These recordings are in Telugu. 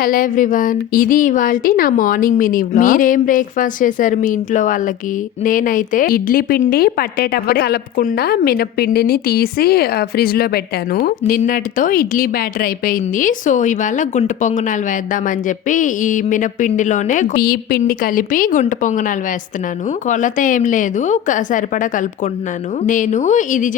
హలో ఎవ్రీవన్, ఇది ఇవాల్టి నా మార్నింగ్ మినీ వ్లాగ్. మీరేం బ్రేక్ఫాస్ట్ చేశారు మీ ఇంట్లో వాళ్ళకి? నేనైతే ఇడ్లీ పిండి పట్టేటప్పుడు కలపకుండా మినప్పిండిని తీసి ఫ్రిడ్జ్ లో పెట్టాను. నిన్నటితో ఇడ్లీ బ్యాటర్ అయిపోయింది. సో ఇవాళ గుంట పొంగనాలు వేద్దామని చెప్పి ఈ మినప్పిండిలోనే బియ్యం పిండి కలిపి గుంట పొంగనాలు వేస్తున్నాను. కొలత ఏం లేదు, సరిపడా కలుపుకుంటున్నాను. నేను ఇది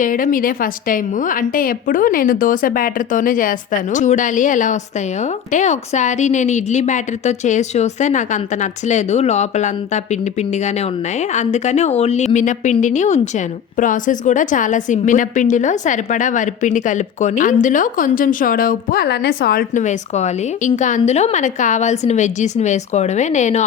చేయడం ఇదే ఫస్ట్ టైం. అంటే ఎప్పుడు నేను దోశ బ్యాటర్ తోనే చేస్తాను. చూడాలి ఎలా వస్తాయో. అంటే ఒకసారి నేను ఇడ్లీ బ్యాటర్ తో చేసి చూస్తే నాకు అంత నచ్చలేదు. లోపలంతా పిండి పిండిగానే ఉన్నాయి. అందుకని ఓన్లీ మినపిండిని ఉంచాను. ప్రాసెస్ కూడా చాలా సింపుల్. మినపిండిలో సరిపడా వరిపిండి కలుపుకొని అందులో కొంచెం సోడా ఉప్పు అలానే సాల్ట్ ను వేసుకోవాలి. ఇంకా అందులో మనకు కావాల్సిన వెజ్జీస్ ని వేసుకోవడమే. నేను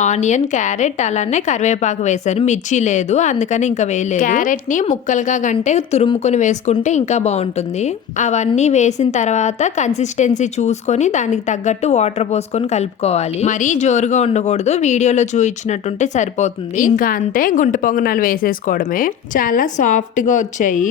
ఆనియన్, క్యారెట్ అలానే కరివేపాకు వేసాను. మిర్చి లేదు, అందుకని ఇంకా వేయలేదు. క్యారెట్ ని ముక్కలుగా కంటే తురుముకొని వేసుకుంటే ఇంకా బాగుంటుంది. అవన్నీ వేసిన తర్వాత కన్సిస్టెన్సీ చూసుకొని దానికి తగ్గట్టు వాటర్ పోసుకొని కలుపుకోవాలి. మరీ జోరుగా ఉండకూడదు, వీడియోలో చూపించినట్టుంటే సరిపోతుంది. ఇంకా అంతే, గుంట పొంగనాలు వేసేసుకోవడమే. చాలా సాఫ్ట్ గా వచ్చాయి.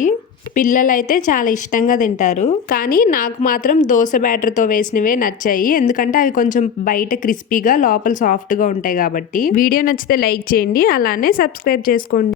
పిల్లలైతే చాలా ఇష్టంగా తింటారు. కానీ నాకు మాత్రం దోశ బ్యాటర్ తో వేసినవే నచ్చాయి. ఎందుకంటే అవి కొంచెం బయట క్రిస్పీగా లోపల సాఫ్ట్ గా ఉంటాయి కాబట్టి. వీడియో నచ్చితే లైక్ చేయండి, అలానే సబ్స్క్రైబ్ చేసుకోండి.